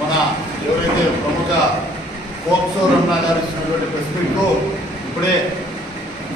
మన ఎవరైతే ప్రముఖ పోక్సో రమణ గారు ఇచ్చినటువంటి ప్రెస్ మీట్కు ఇప్పుడే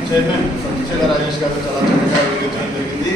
చైర్మన్ సత్యశీల రాజేష్ గారు చాలా చక్కగా వివరించడం జరిగింది.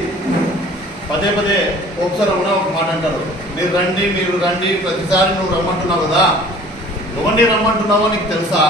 పదే పదే పోక్సో రమణ ఒక మాట అంటారు, మీరు రండి, ప్రతిసారి నువ్వు రమ్మంటున్నావు కదా, ఎవరిని రమ్మంటున్నావో నీకు తెలుసా?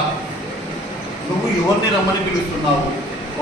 నువ్వు ఎవరిని రమ్మని పిలుస్తున్నావు?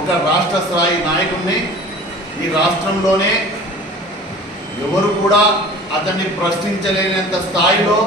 ఒక రాష్ట్ర స్థాయి నాయకుడిని ఈ రాష్ట్రంలోనే ఎవరు కూడా అతన్ని ప్రశ్నించలేనంత స్థాయిలో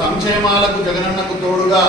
సంక్షేమాలకు జగనన్నకు తోడుగా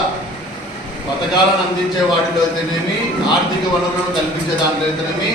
పథకాలను అందించే వాటిలో అయితేనేమి, ఆర్థిక వనరులను కల్పించే దాంట్లో అయితేనేమి,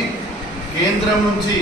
కేంద్రం నుంచి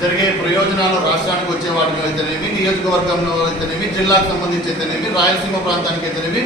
జరిగే ప్రయోజనాలు రాష్ట్రానికి వచ్చే వాటిలో అయితేనేమి, నియోజకవర్గంలో అయితేనేమి, జిల్లాకు సంబంధించి అయితేనేమి, రాయలసీమ ప్రాంతానికి అయితేనేమి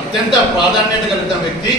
అత్యంత ప్రాధాన్యత కలిగిన వ్యక్తి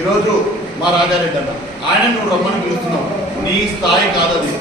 ఈరోజు మా రాజారెడ్డి అన్న. ఆయన నువ్వు రమ్మని పిలుస్తున్నావు, నీ స్థాయి కాదది.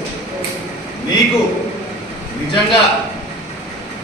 నీకు నిజంగా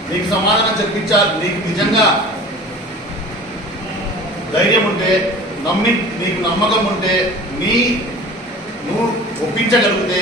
నీకు సమాధానం చెప్పించాలి, నీకు నిజంగా ధైర్యం ఉంటే, నీకు నమ్మకం ఉంటే, నువ్వు ఒప్పించగలిగితే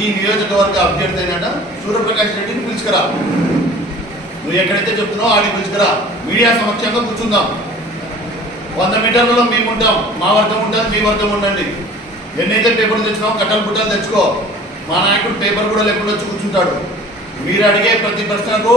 ఈ నియోజకవర్గ అభ్యర్థి అయినట సూర్యప్రకాష్ రెడ్డిని పిలుచుకురా. నువ్వు ఎక్కడైతే చెప్తున్నావో ఆడికి పిలుచుకురా, మీడియా సమక్షంగా కూర్చుందాం. 100 మీటర్లలో మేము ఉంటాం, మా వర్గం ఉంటుంది, మీ వర్గం ఉండండి. ఎన్నైతే పేపర్లు తెచ్చున్నావు కట్టలు పుట్టలు తెచ్చుకో. మా నాయకుడు పేపర్ కూడా లేకుండా వచ్చి కూర్చుంటాడు. మీరు అడిగే ప్రతి ప్రశ్నకు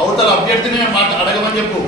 అవతల అభ్యర్థిని అడగమని చెప్పు,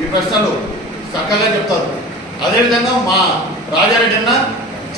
ఈ ప్రశ్నలు చక్కగా చెప్తారు. అదేవిధంగా మా రాజారెడ్డి అన్న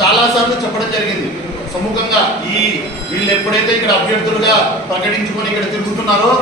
చాలాసార్లు చెప్పడం జరిగింది సముఖంగా, వీళ్ళు ఎప్పుడైతే ఇక్కడ అభ్యర్థులుగా ప్రకటించుకొని ఇక్కడ తిరుగుతున్నారో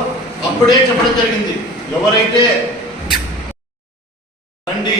అప్పుడే చెప్పడం జరిగింది, ఎవరైతే రండి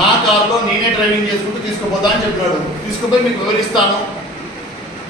నా కారులో నేనే డ్రైవింగ్ చేసుకుంటూ తీసుకుపోతా అని చెప్పినాడు. తీసుకుపోయి మీకు వివరిస్తాను,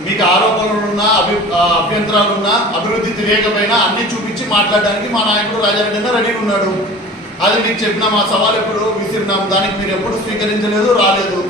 మీకు ఆరోపణలున్నా అభ్యంతరాలున్నా అభివృద్ధి తెలియకపోయినా అన్ని చూపించి మాట్లాడడానికి మా నాయకుడు రాజారెడ్డి అన్న రెడీగా ఉన్నాడు. అది మీకు చెప్పిన మా సవాల్ ఎప్పుడు విసిరినాం, దానికి మీరు ఎప్పుడు స్వీకరించలేదు, రాలేదు.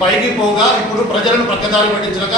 పైకి పోగా ఇప్పుడు ప్రజలను పక్కదారి పట్టించక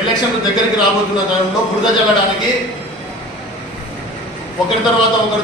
ఎలక్షన్లు దగ్గరికి రాబోతున్న టైంలో బురద జల్లడానికి ఒకరి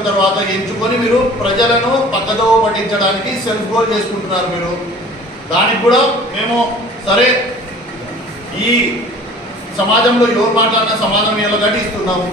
తర్వాత ఎంచుకొని మీరు ప్రజలను పక్కదో పట్టించడానికి సెల్ఫ్ గోల్ చేసుకుంటున్నారు. మీరు దానికి కూడా మేము సరే ఈ సమాజంలో ఎవరు మాట్లాడినా సమాధానం ఎలాగంటే ఇస్తున్నాము.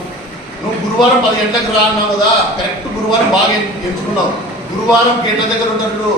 నువ్వు గురువారం 10 గంటలకు రా అన్నావు కదా, కరెక్ట్ గురువారం బాగా ఎంచుకున్నావు. గురువారం గేట్ల దగ్గర ఉన్నట్లు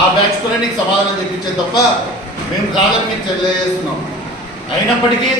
ఆ బ్యాచ్తోనే నీకు సమాధానం చెప్పించేది తప్ప మేము కాదని మీకు తెలియజేస్తున్నాం. అయినప్పటికీ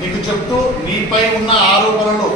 నీకు చెప్తూ నీపై ఉన్న ఆరోపణలు,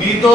నీతో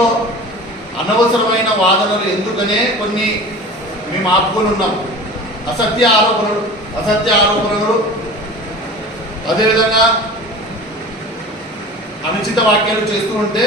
అనవసరమైన వాదనలు ఎందుకనే కొన్ని మేము ఆపుకొని ఉన్నాం. అసత్య ఆరోపణలు అదేవిధంగా అనుచిత వ్యాఖ్యలు చేస్తూ ఉంటే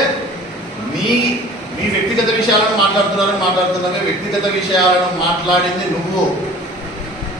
మీ వ్యక్తిగత విషయాలను మాట్లాడుతున్నామే. వ్యక్తిగత విషయాలను మాట్లాడింది నువ్వు,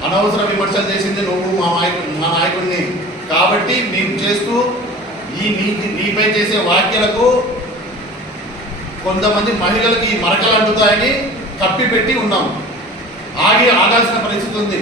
అనవసర విమర్శలు చేసింది నువ్వు మా నాయకుడిని. కాబట్టి మేము చేస్తూ నీపై చేసే వ్యాఖ్యలకు కొంతమంది మహిళలకి మరకలు అంటుతాయని కప్పిపెట్టి ఉన్నాం. ఆగాల్సిన పరిస్థితి ఉంది.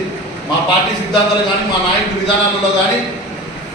మా పార్టీ సిద్ధాంతాలు కానీ మా నాయకుడి విధానాలలో కానీ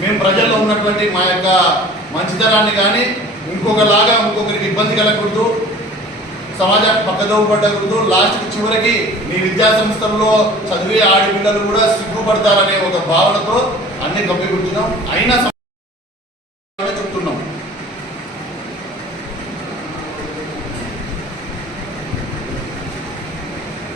మేము ప్రజల్లో ఉన్నటువంటి మా యొక్క మంచితనాన్ని కానీ ఇంకొకరికి ఇబ్బంది కలగకూడదు, సమాజానికి పక్కదోవ పడకూడదు. లాస్ట్కి చివరికి మీ విద్యా సంస్థల్లో చదివే ఆడపిల్లలు కూడా సిగ్గుపడతారనే ఒక భావనతో అన్ని కప్పిపుచ్చున్నాం. అయినా చెప్తున్నాం.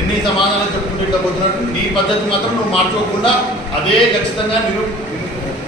ఎన్ని సమాధానాలు చెప్పుకుంటూ పోతున్నట్టు నీ పద్ధతి మాత్రం నువ్వు మార్చుకోకుండా అదే ఖచ్చితంగా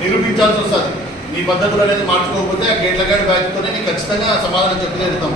నిరూపించాల్సి వస్తుంది. నీ పద్ధతులు అనేది మార్చుకోకపోతే ఆ గేట్లగాడి బ్యాచ్తోనే నీకు ఖచ్చితంగా సమాధానం చెప్పలేరుతాం.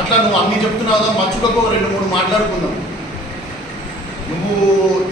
అట్లా నువ్వు అన్ని చెప్తున్నావు, మర్చుకోకు 2-3 మాట్లాడుకుందాం. నువ్వు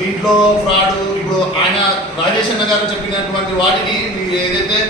దీంట్లో ఫ్రాడ్, ఇప్పుడు ఆయన రాజేష్ అన్న గారు చెప్పినటువంటి వాటిని ఏదైతే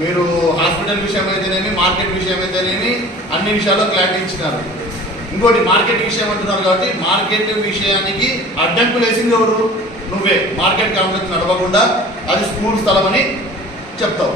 మీరు హాస్పిటల్ విషయం అయితేనేమి, మార్కెట్ విషయం అయితేనేమి అన్ని విషయాల్లో క్లారిటీ ఇచ్చినారు. ఇంకోటి మార్కెట్ విషయం అంటున్నారు కాబట్టి మార్కెట్ విషయానికి అడ్డంకులు వేసింది ఎవరు? నువ్వే. మార్కెట్ కాంప్లెక్స్ నడవకుండా అది స్కూల్ స్థలం అని చెప్తావు.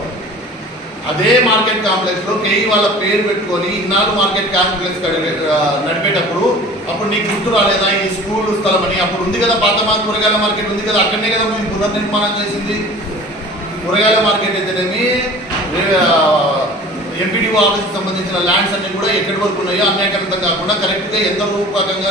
అదే మార్కెట్ కాంప్లెక్స్లో కేఈ వాళ్ళ పేరు పెట్టుకొని ఇన్నాళ్ళు మార్కెట్ కాంప్లెక్స్ నడిపేటప్పుడు అప్పుడు నీకు గుర్తు రాలేదా ఈ స్కూల్ స్థలం అని? అప్పుడు ఉంది కదా పాత కూరగాయల మార్కెట్ ఉంది కదా, అక్కడనే కదా మేము పునర్నిర్మాణం చేసింది. కూరగాయల మార్కెట్ అయితేనేమి, ఎంపీడీఓ ఆఫీస్కి సంబంధించిన ల్యాండ్స్ అన్ని కూడా ఎక్కడి వరకు ఉన్నాయో అన్యాయకరంతం కాకుండా కరెక్ట్గా ఎంత రూపకంగా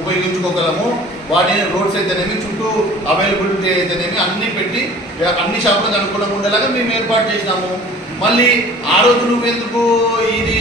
ఉపయోగించుకోగలము వాటిని రోడ్స్ అయితేనేమి చుట్టూ అవైలబిలిటీ అయితేనేమి అన్నీ పెట్టి అన్ని షాపులకు అనుకూలంగా ఉండేలాగా మేము ఏర్పాటు చేసినాము. మళ్ళీ ఆ రోజు నువ్వు ఎందుకు ఇది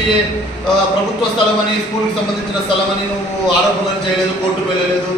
ప్రభుత్వ స్థలం అని స్కూల్కి సంబంధించిన స్థలం అని నువ్వు ఆరోపణలు చేయలేదు, కోర్టుకు వెళ్ళలేదు.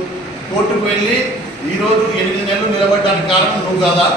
కోర్టుకు వెళ్ళి ఈరోజు 8 నెలలు నిలబడడానికి కారణం నువ్వు కాదా?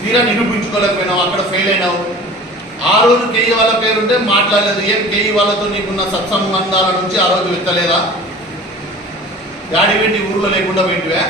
తీరా నిరూపించుకోలేకపోయినావు, అక్కడ ఫెయిల్ అయినావు. ఆ రోజు కేఈ వాళ్ళ పేరుంటే మాట్లాడలేదు. ఏం కేఈ వాళ్ళతో నీకున్న సత్సంబంధాల నుంచి ఆ రోజు ఎత్తలేదా? గాడి పెట్టి ఊర్లో లేకుండా పెట్టివే.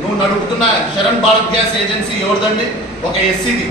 నువ్వు నడుపుతున్న శరణ్ భారత్ గ్యాస్ ఏజెన్సీ ఎవరిదండి? ఒక ఎస్సీది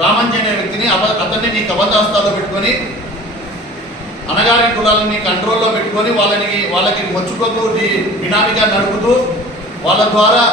రామంజీ అనే వ్యక్తిని అతన్ని నీ కబంధాస్తాల్లో పెట్టుకొని అనగారి కులాలని కంట్రోల్లో పెట్టుకొని వాళ్ళకి మొచ్చుకోకు బినామీగా నడుపుతూ వాళ్ళ ద్వారా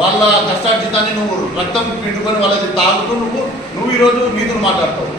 వాళ్ళ కష్టార్జితాన్ని నువ్వు రక్తం పిండుకొని వాళ్ళది తాగుతూ నువ్వు ఈరోజు నీతులు మాట్లాడతావు.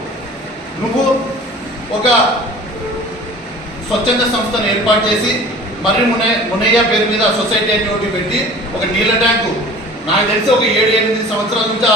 నువ్వు ఒక స్వచ్ఛంద సంస్థను ఏర్పాటు చేసి మర్రి మునయ్య పేరు మీద సొసైటీ అని ఒకటి పెట్టి ఒక నీళ్ళ ట్యాంకు నాకు తెలిసి ఒక 7-8 సంవత్సరాల నుంచి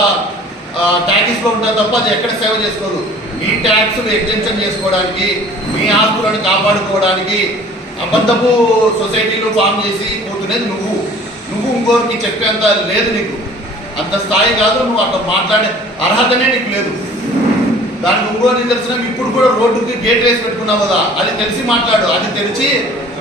ఆ ట్యాక్స్లో ఉంటుంది తప్ప అది ఎక్కడ సేవ చేసుకోదు. నీ ట్యాక్స్లు ఎగ్జెంప్షన్ చేసుకోవడానికి, నీ ఆస్తులను కాపాడుకోవడానికి అబద్ధపు సొసైటీలు ఫామ్ చేసి పోతున్నది నువ్వు ఇంకోరికి చెప్పేంత లేదు నీకు. అంత స్థాయి కాదు, నువ్వు అట్లా మాట్లాడే అర్హతనే నీకు లేదు. దానికి ఇంకో నిదర్శనం ఇప్పుడు కూడా రోడ్డుకి గేట్ వేసి పెట్టుకున్నావు కదా, అది తెలిసి మాట్లాడు. అది తెలిసి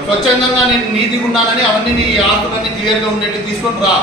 స్వచ్ఛందంగా నేను నీతిగా ఉన్నానని అవన్నీ నీ ఆస్తులన్నీ క్లియర్గా ఉండేవి తీసుకొని రా.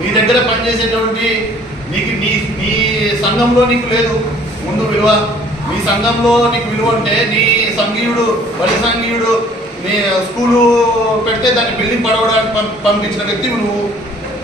నీ దగ్గర పనిచేసేటువంటి నీ సంఘంలో నీకు లేదు ముందు విలువ. నీ సంఘంలో నీకు విలువ అంటే నీ సంఘీయుడు బలి సంఘీయుడు నీ స్కూలు పెడితే దాన్ని బిల్డింగ్ పడవడానికి పంపించిన వ్యక్తి నువ్వు.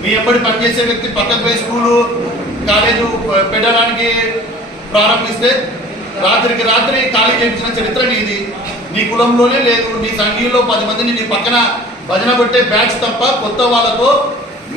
నీ ఎంబడి పనిచేసే వ్యక్తి పక్కకు పోయి స్కూలు కాలేజు పెట్టడానికి ప్రారంభిస్తే రాత్రికి రాత్రి ఖాళీ చేయించిన చరిత్ర నీది. నీ కులంలోనే లేదు. నీ సంఘీయుల్లో 10 మందిని నీ పక్కన భజన కొట్టే బ్యాచ్ తప్ప కొత్త వాళ్ళతో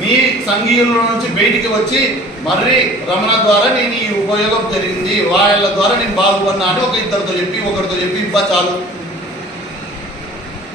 నీ సంఘీయుల నుంచి బయటికి వచ్చి మర్రి రమణ ద్వారా నేను ఈ ఉపయోగం జరిగింది, వాళ్ళ ద్వారా నేను బాగుపడినా అని ఒకరితో చెప్పి ఇబ్బా చాలు.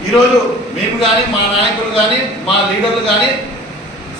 ఈరోజు మేము కానీ మా నాయకులు కానీ మా లీడర్లు కానీ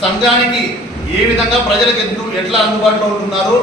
సంఘానికి ఏ విధంగా ప్రజలకు ఎట్లా అందుబాటులో ఉంటున్నారు,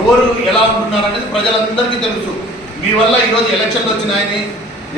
ఎవరు ఎలా ఉంటున్నారు అనేది ప్రజలందరికీ తెలుసు. మీ వల్ల ఈరోజు ఎలక్షన్లు వచ్చినాయని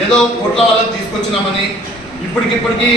ఏదో కోట్ల వాళ్ళకి తీసుకొచ్చినామని ఇప్పటికిప్పటికీ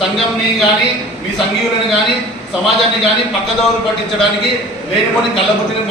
సంఘంని కానీ మీ సంఘీయులను కానీ సమాజాన్ని కానీ పక్కదోవలు పట్టించడానికి లేనిపోని కళ్ళబుద్ధిని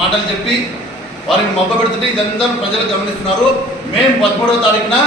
మాటలు చెప్పి వారిని మబ్బపెడుతుంటే ఇదంతా ప్రజలు గమనిస్తున్నారు. మేము 13వ తారీఖున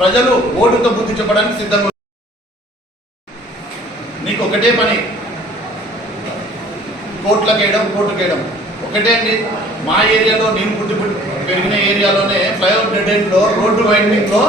ప్రజలు ఓటుతో బుద్ధి చెప్పడానికి సిద్ధంగా. నీకు ఒకటే పని, కోర్టుకేయడం ఒకటే అండి. మా ఏరియాలో నేను పుట్టి పెరిగిన ఏరియాలోనే ఫ్లైఓవర్ డెడ్ ఎండ్లో రోడ్డు వైండింగ్లో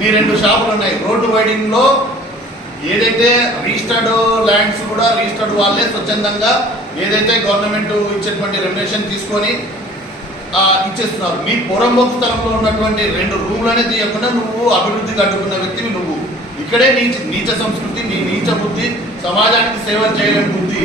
నీ 2 షాపులు ఉన్నాయి. రోడ్డు వైడింగ్లో ఏదైతే రిజిస్టర్డ్ ల్యాండ్స్ కూడా రిజిస్టర్డ్ వాళ్ళే స్వచ్ఛందంగా ఏదైతే గవర్నమెంట్ ఇచ్చేటువంటి రెమ్యునేషన్ తీసుకొని ఇచ్చేస్తున్నారు. మీ పొరంబొక్కు స్థలంలో ఉన్నటువంటి 2 రూమ్లనే తీయకుండా నువ్వు అభివృద్ధికి అడ్డుకున్న వ్యక్తివి నువ్వు. ఇక్కడే నీచ సంస్కృతి, నీ నీచ బుద్ధి, సమాజానికి సేవ చేయలేని బుద్ధి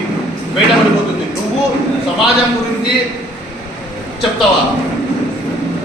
బయటపడిపోతుంది. నువ్వు సమాజం గురించి చెప్తావా?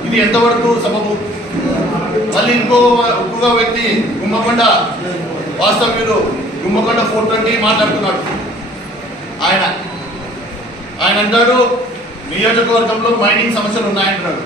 ఇది ఎంతవరకు సబబు? మళ్ళీ ఇంకొక వ్యక్తి గుమ్మకొండ వాస్తవ్యులు గుమ్మకొండ 420 మాట్లాడుతున్నాడు. ఆయన అంటాడు నియోజకవర్గంలో మైనింగ్ సమస్యలు ఉన్నాయంటున్నాడు.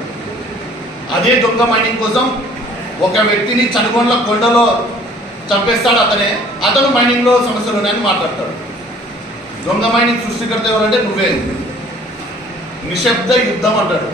అదే దొంగ మైనింగ్ కోసం ఒక వ్యక్తిని చనుగొండ కొండలో చంపేస్తాడు. అతను మైనింగ్లో సమస్యలు ఉన్నాయని మాట్లాడతాడు. దొంగ మైనింగ్ సృష్టికర్త ఎవరంటే నువ్వే. నిశ్శబ్ద యుద్ధం అంటాడు.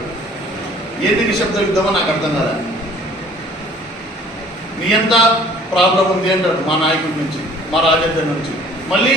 ఏది నిశ్శబ్ద యుద్ధమో నాకు అర్థం కదా. నీ ఎంత ప్రాబ్లం ఉంది అంటాడు మా నాయకుడి నుంచి, మా రాజేంద్ర నుంచి. మళ్ళీ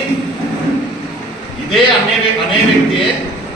ఇదే అనే వ్యక్తి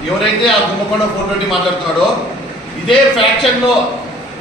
ఎవరైతే ఆ గుమ్మకొండ 420 మాట్లాడుతున్నాడో ఇదే ఫ్యాక్షన్లో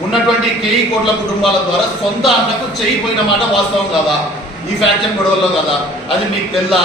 ఉన్నటువంటి కేఈ కోట్ల కుటుంబాల ద్వారా సొంత అన్నకు చేయిపోయిన మాట వాస్తవం కాదా? ఈ ఫ్యాక్షన్ గొడవల్లో కదా? అది మీకు తెల్లా?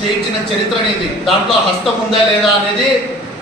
చేయించిన చరిత్ర అనేది దాంట్లో హస్తం ఉందా లేదా అనేది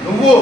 నువ్వు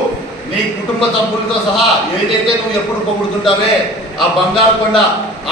నీ కుటుంబ సభ్యులతో సహా ఏదైతే నువ్వు ఎప్పుడు పొగుడుతుంటావే ఆ బంగారుకొండ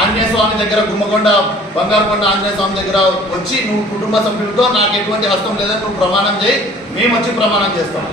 ఆంజనేయ స్వామి దగ్గర, గుమ్మకొండ బంగారుకొండ ఆంజనేయ స్వామి దగ్గర వచ్చి నువ్వు కుటుంబ సభ్యులతో నాకు ఎటువంటి హస్తం లేదని నువ్వు ప్రమాణం చేయి, మేము వచ్చి ప్రమాణం చేస్తాం.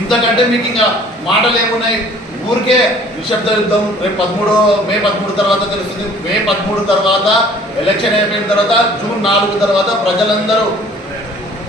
ఇంతకంటే మీకు ఇంకా మాటలు ఏమున్నాయి? ఊరికే నిశ్శబ్ద యుద్ధం. రేపు మే 13 తర్వాత తెలుస్తుంది. మే 13 తర్వాత ఎలక్షన్ అయిపోయిన తర్వాత జూన్ 4 తర్వాత ప్రజలందరూ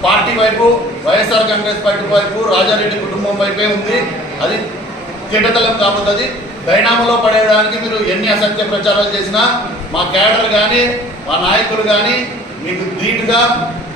పార్టీ వైపు, వైఎస్ఆర్ కాంగ్రెస్ పార్టీ వైపు, రాజారెడ్డి కుటుంబం వైపే ఉంది. అది కిటతలం కాబోతుంది. డైనామోలో పడేయడానికి మీరు ఎన్ని అసత్య ప్రచారాలు చేసినా మా క్యాడర్ కానీ మా నాయకులు కానీ మీకు ధీటుగా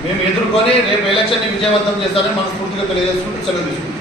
మేము ఎదుర్కొని రేపు ఎలక్షన్ని విజయవంతం చేస్తారని మనస్ఫూర్తిగా తెలియజేసుకుంటూ సెలవు తీసుకుంటాం.